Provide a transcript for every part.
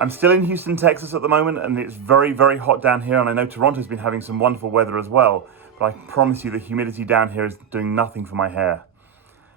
I'm still in Houston, Texas at the moment, and it's very, very hot down here, and I know Toronto's been having some wonderful weather as well, but I promise you the humidity down here is doing nothing for my hair.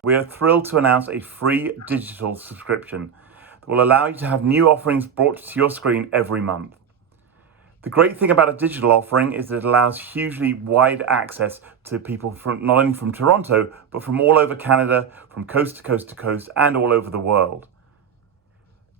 We are thrilled to announce a free digital subscription that will allow you to have new offerings brought to your screen every month. The great thing about a digital offering is that it allows hugely wide access to people from not only from Toronto, but from all over Canada, from coast to coast to coast, and all over the world.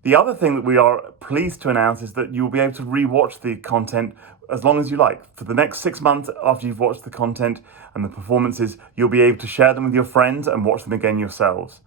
The other thing that we are pleased to announce is that you will be able to re-watch the content as long as you like. For the next 6 months after you've watched the content and the performances, you'll be able to share them with your friends and watch them again yourselves.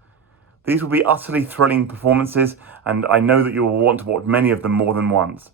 These will be utterly thrilling performances, and I know that you will want to watch many of them more than once.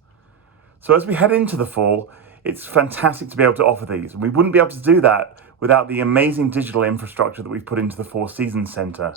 So as we head into the fall, it's fantastic to be able to offer these. And we wouldn't be able to do that without the amazing digital infrastructure that we've put into the Four Seasons Centre.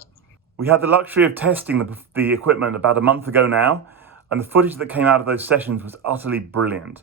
We had the luxury of testing the equipment about a month ago now, and the footage that came out of those sessions was utterly brilliant.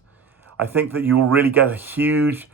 I think that you will really get a huge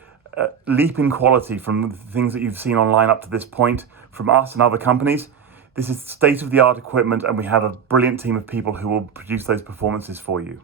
leap in quality from the things that you've seen online up to this point from us and other companies. This is state-of-the-art equipment, and we have a brilliant team of people who will produce those performances for you.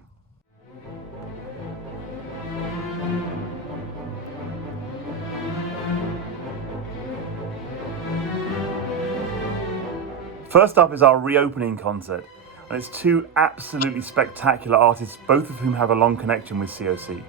First up is our reopening concert, and it's two absolutely spectacular artists, both of whom have a long connection with COC.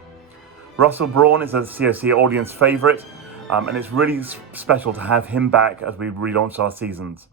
Russell Braun is a COC audience favourite, and it's really special to have him back as we relaunch our seasons.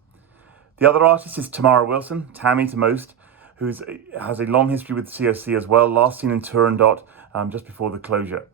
The other artist is Tamara Wilson, Tammy to most, who has a long history with COC as well, last seen in Turandot just before the closure.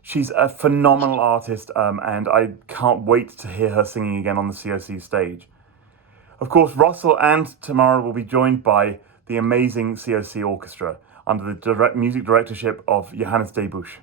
She's a phenomenal artist, and I can't wait to hear her singing again on the COC stage. Of course, Russell and Tamara will be joined by the amazing COC Orchestra under the music directorship of Johannes Debusch.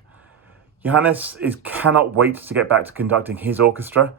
Johannes cannot wait to get back to conducting his orchestra.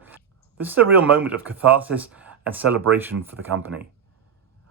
This is a real moment of catharsis and celebration for the company.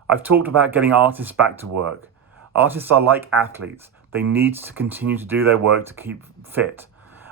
I've talked about getting artists back to work. Artists are like athletes. They need to continue to do their work to keep fit.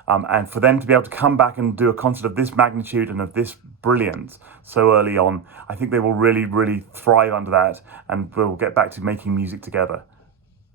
And for them to be able to come back and do a concert of this magnitude and of this brilliance so early on, I think they will really, really thrive under that, and we'll get back to making music together.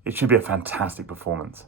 It should be a fantastic performance.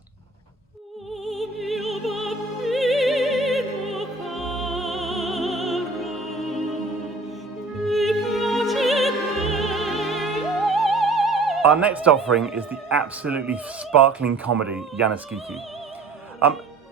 Our next offering is the absolutely sparkling comedy Janacek Kiki.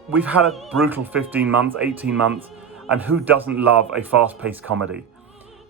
We've had a brutal 15 months, 18 months, and who doesn't love a fast-paced comedy?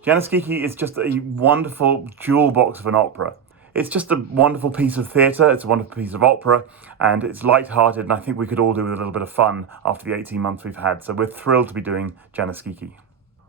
Janacek Kiki is just a wonderful jewel box of an opera. It's just a wonderful piece of theatre, it's a wonderful piece of opera, and it's light-hearted, and I think we could all do with a little bit of fun after the 18 months we've had, so we're thrilled to be doing Janacek Kiki.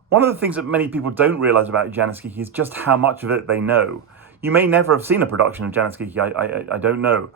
One of the things that many people don't realise about Janacek Kiki is just how much of it they know. You may never have seen a production of Janacek Kiki, I don't know.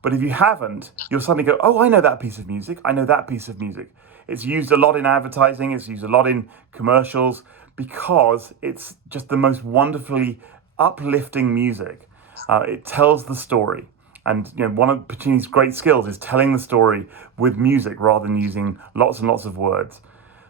But if you haven't, you'll suddenly go, oh, I know that piece of music, I know that piece of music. It's used a lot in advertising, it's used a lot in commercials, because it's just the most wonderfully uplifting music. It tells the story. And one of Puccini's great skills is telling the story with music rather than using lots and lots of words.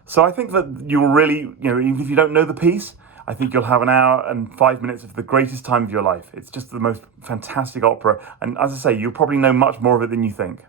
So I think that you'll really, even if you don't know the piece, I think you'll have an hour and 5 minutes of the greatest time of your life. It's just the most fantastic opera, and as I say, you'll probably know much more of it than you think.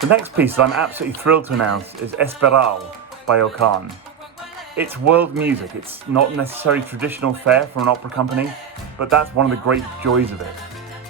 The next piece that I'm absolutely thrilled to announce is Esperal by Okan. It's world music. It's not necessarily traditional fare for an opera company, but that's one of the great joys of it.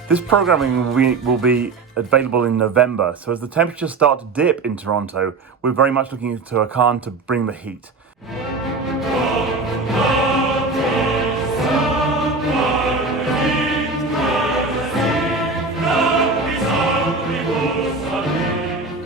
This programming will be available in November, so as the temperatures start to dip in Toronto, we're very much looking to Okan to bring the heat.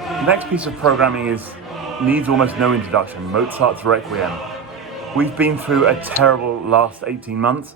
The next piece of programming needs almost no introduction, Mozart's Requiem. We've been through a terrible last 18 months,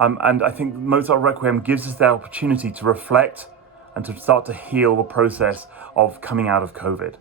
and I think Mozart Requiem gives us the opportunity to reflect and to start to heal the process of coming out of COVID.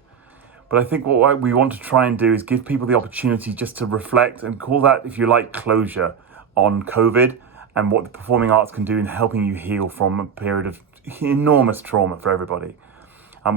But I think what we want to try and do is give people the opportunity just to reflect and call that, if you like, closure on COVID and what the performing arts can do in helping you heal from a period of enormous trauma for everybody.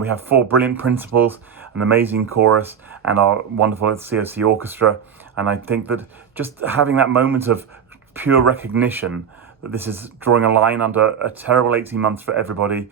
We have 4 brilliant principals, an amazing chorus, and our wonderful COC orchestra. And I think that just having that moment of pure recognition that this is drawing a line under a terrible 18 months for everybody,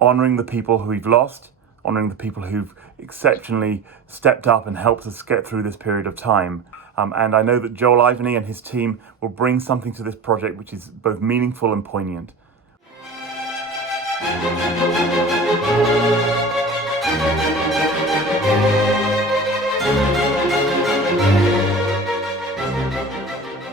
honouring the people who we've lost, honouring the people who've exceptionally stepped up and helped us get through this period of time. And I know that Joel Ivany and his team will bring something to this project which is both meaningful and poignant.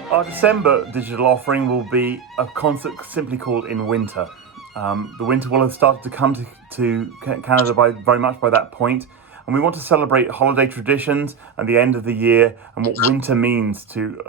Our December digital offering will be a concert simply called In Winter. The winter will have started to come to Canada very much by that point, and we want to celebrate holiday traditions and the end of the year and what winter means to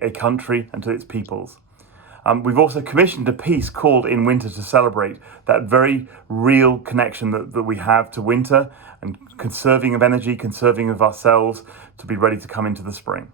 a country and to its peoples. We've also commissioned a piece called In Winter to celebrate that very real connection that we have to winter and conserving of energy, conserving of ourselves to be ready to come into the spring.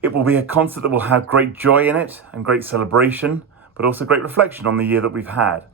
It will be a concert that will have great joy in it and great celebration, but also great reflection on the year that we've had.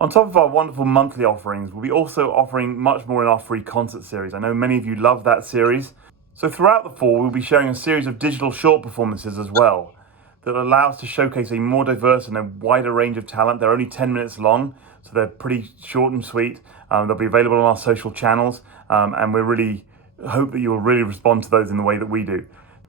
On top of our wonderful monthly offerings, we'll be also offering much more in our free concert series. I know many of you love that series. So throughout the fall, we'll be sharing a series of digital short performances as well that allow us to showcase a more diverse and a wider range of talent. They're only 10 minutes long, so they're pretty short and sweet. They'll be available on our social channels, and we really hope that you will really respond to those in the way that we do.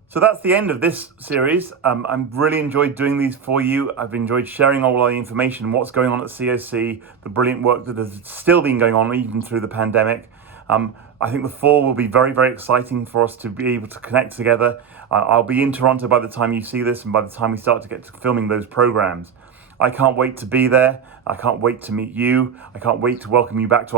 So that's the end of this series. I've really enjoyed doing these for you. I've enjoyed sharing all the information, what's going on at COC, the brilliant work that has still been going on even through the pandemic. I think the fall will be very, very exciting for us to be able to connect together. I'll be in Toronto by the time you see this and by the time we start to get to filming those programs. I can't wait to be there. I can't wait to meet you. I can't wait to welcome you back to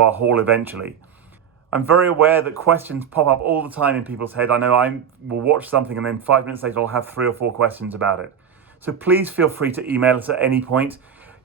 our hall eventually. I'm very aware that questions pop up all the time in people's head. I know I will watch something and then 5 minutes later I'll have 3 or 4 questions about it. So please feel free to email us at any point.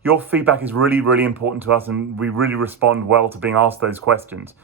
Your feedback is really, really important to us and we really respond well to being asked those questions.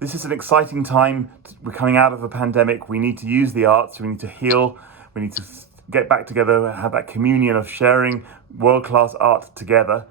This is an exciting time. We're coming out of a pandemic. We need to use the arts. We need to heal. We need to get back together, have that communion of sharing world-class art together.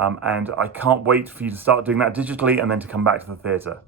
And I can't wait for you to start doing that digitally and then to come back to the theatre.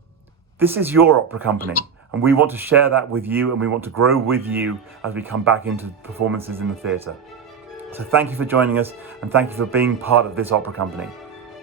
This is your opera company, and we want to share that with you, and we want to grow with you as we come back into performances in the theatre. So thank you for joining us, and thank you for being part of this opera company.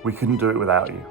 We couldn't do it without you.